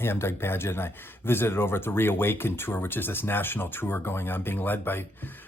Hey, I'm Doug Pagitt, and I visited over at the Reawaken Tour, which is this national tour going on, being led by a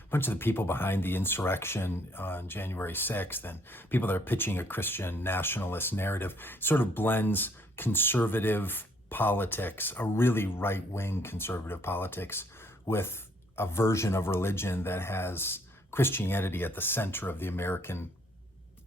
bunch of the people behind the insurrection on January 6th, and people that are pitching a Christian nationalist narrative. It sort of blends conservative politics, a really right-wing conservative politics, with a version of religion that has Christianity at the center of the American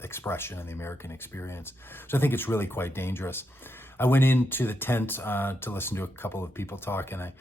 expression and the American experience. So I think it's really quite dangerous. I went into the tent to listen to a couple of people talk, and I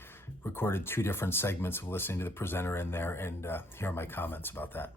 recorded two different segments of listening to the presenter in there, and here are my comments about that.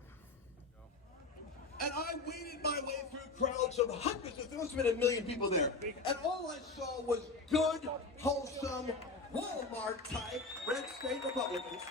And I waded my way through crowds of hundreds of, there must have been 1 million people there. And all I saw was good, wholesome, Walmart-type, red-state Republicans,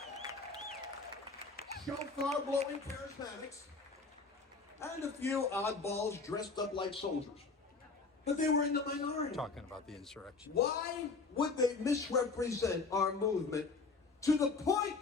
shofar-blowing charismatics, and a few oddballs dressed up like soldiers. But they were in the minority. Talking about the insurrection. Why would they misrepresent our movement to the point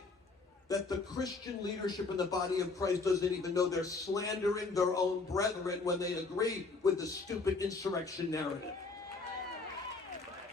that the Christian leadership in the body of Christ doesn't even know they're slandering their own brethren when they agree with the stupid insurrection narrative?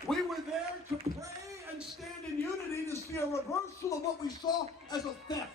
We were there to pray and stand in unity to see a reversal of what we saw as a theft.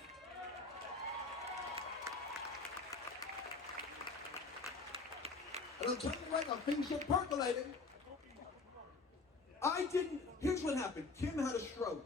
And I'm telling you right now, things are percolating. Here's what happened. Kim had a stroke.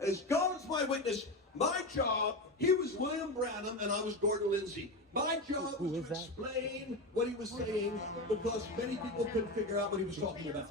As God's my witness, my job, he was William Branham and I was Gordon Lindsay. My job was to explain what he was saying because many people couldn't figure out what he was talking about.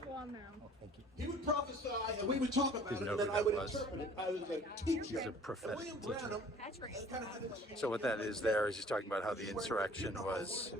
He would prophesy and we would talk about it and then I would interpret it. I was a teacher. He's a prophetic William teacher. Branham So what that is there is he's talking about how the insurrection was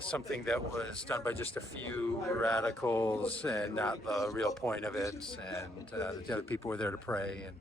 something that was done by just a few radicals and not the real point of it, and the other people were there to pray. And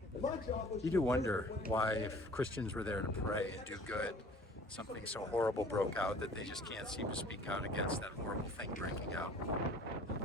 you do wonder why, if Christians were there to pray and do good, something so horrible broke out that they just can't seem to speak out against that horrible thing breaking out.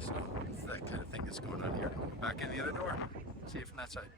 So it's that kind of thing that's going on here. Go back in the other door, see it from that side.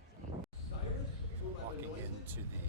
Walking into the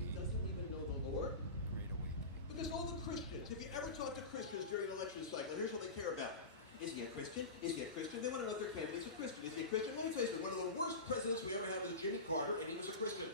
Great Awakening. Because all the Christians, if you ever talk to Christians during an election cycle, here's what they care about. Is he a Christian? Is he a Christian? They want to know if their candidate's a Christian. Is he a Christian? Let me tell you something. One of the worst presidents we ever had was Jimmy Carter, and he was a Christian.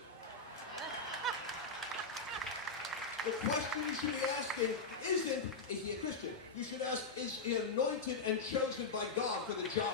The question you should be asking isn't, is he a Christian? You should ask, is he anointed and chosen by God for the job?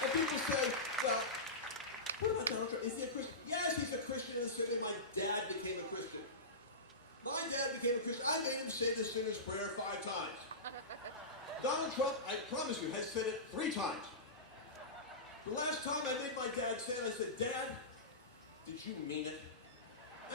And people say, well, what about Donald Trump? Is he a Christian? Yes, he's a Christian in the same way my dad became a Christian. My dad became a Christian. I made him say the sinner's prayer 5 times. Donald Trump, I promise you, has said it 3 times. The last time I made my dad say it, I said, Dad, did you mean it?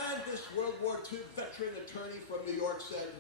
And this World War II veteran attorney from New York said,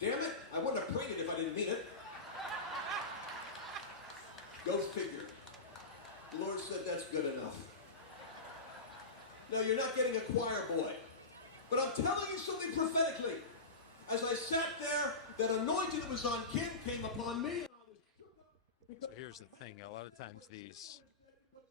damn it, I wouldn't have prayed it if I didn't mean it. Go figure. The Lord said that's good enough. Now, you're not getting a choir boy, but I'm telling you something prophetically. As I sat there, that anointing that was on Kim came upon me. So here's the thing, a lot of times these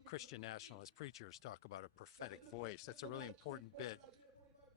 Christian nationalist preachers talk about a prophetic voice. That's a really important bit,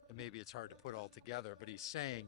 and maybe it's hard to put all together, but he's saying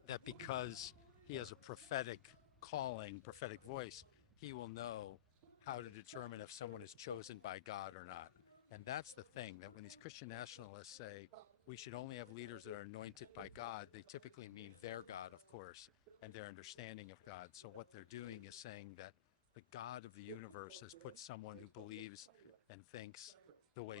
that because he has a prophetic calling, prophetic voice, he will know how to determine if someone is chosen by God or not. And that's the thing, that when these Christian nationalists say we should only have leaders that are anointed by God, they typically mean their God, of course, and their understanding of God. So what they're doing is saying that the God of the universe has put someone who believes and thinks the way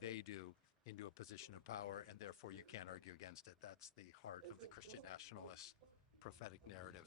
they do into a position of power, and therefore you can't argue against it. That's the heart of the Christian nationalist prophetic narrative.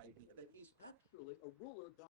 Idea that he's actually a ruler.